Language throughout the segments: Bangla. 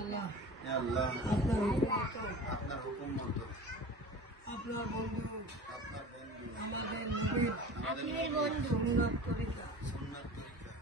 আল্লাহ আল্লাহ আপনার হুকুম মতো আপনার বন্ধু আমাদের নবীর সুন্নাত তরিকা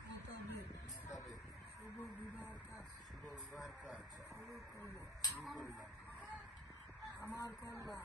মোতাবেক শুভ বিবাহের কাজ শুরু করিলাম। আমার কন্যা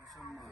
মুসলমান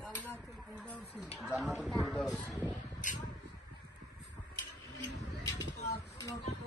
জান্নাতুল ফিরদাউসি জান্নাতুল ফিরদাউসি 5 লক্ষ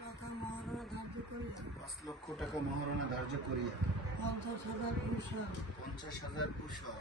টাকা মহারণা ধার্য করিলাম। 5 লক্ষ টাকা মহারণা ধার্য করিয়া 50,000 পুরস্কার 50,000 পুরস্কার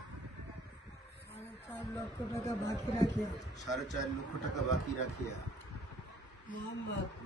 4.5 লক্ষ টাকা বাকি রাখিয়া 4.5 লক্ষ টাকা বাকি রাখিয়া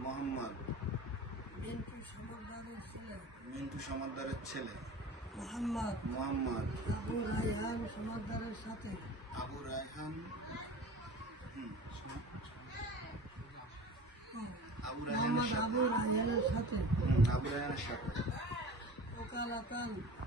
মোহাম্মদ মিন্টু সমাদ্দারের ছেলে মোহাম্মদ আবু রায়হান সমাদ্দারের সাথে আবু রায়হানের সাথে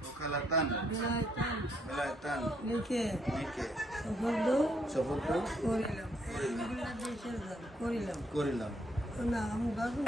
ওকালাতান বেলায়েতান লিখে সফর্দ করিলাম না আমি বাবু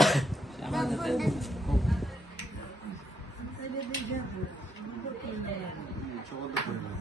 সফর্দ করিলাম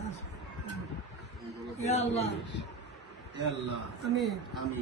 আল্লাহ আমি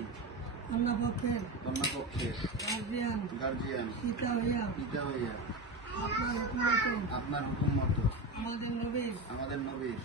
কন্যাপক্ষের গার্জিয়ান পিতা হইয়া আপনার হুকুম মতো আমাদের নবীর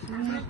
সুন্নাত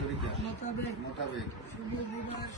তরিকা মোতাবেক শুভ বিবাহের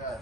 কাজ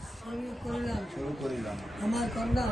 শুরু করিলাম। আমার কন্যা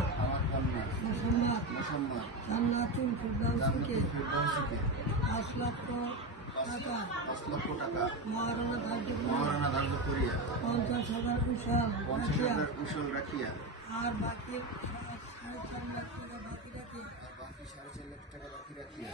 মুসলমান জান্নাতুল ফিরদাউসিকে 5 লক্ষ টাকা মহারণা ধার্য করিয়া 50,000 কুশল রাখিয়া আর বাকি 4.5 লাখ টাকা বাকি রাখিয়া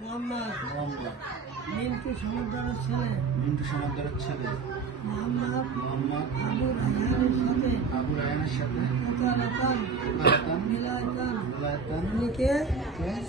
মোহাম্মদ মিন্টু সমাদ্দারের ছেলে মোহাম্মদ আবু রায়হানের সাথে ওকালাতান বেলায়েতান লিখে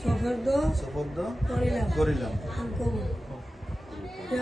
সফর্দ করিলাম।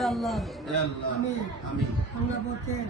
আল্লাহ আমি কন্যাপক্ষের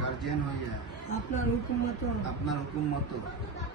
গার্জিয়ান হইয়া আপনার হুকুম মতো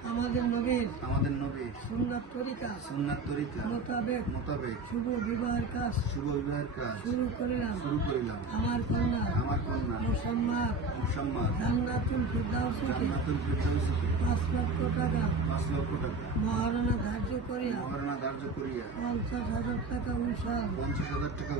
আমাদের নবীর সুন্নাত তরিকা মোতাবেক শুভ বিবাহের কাজ শুরু করিলাম। আমার কন্যা মুসলমান জান্নাতুল ফিরদাউসিকে 5 লক্ষ টাকা মহারণা ধার্য করিয়া 50,000 টাকা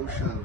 উৎসাহ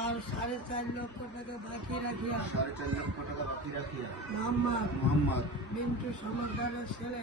আর 4.5 লক্ষ টাকা বাকি রাখিয়া মোহাম্মদ মিন্টু সমাদ্দারের ছেলে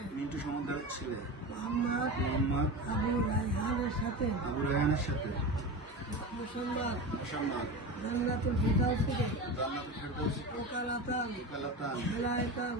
মোহাম্মদ আবু রায়হানের সাথে মুসলমান জান্নাতুল ফিরদাউসিকে ওকালাতান বেলায়েতান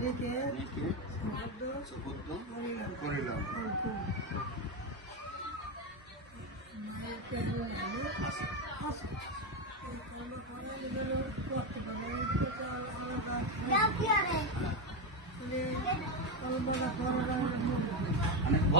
লিখে করিলাম।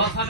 বস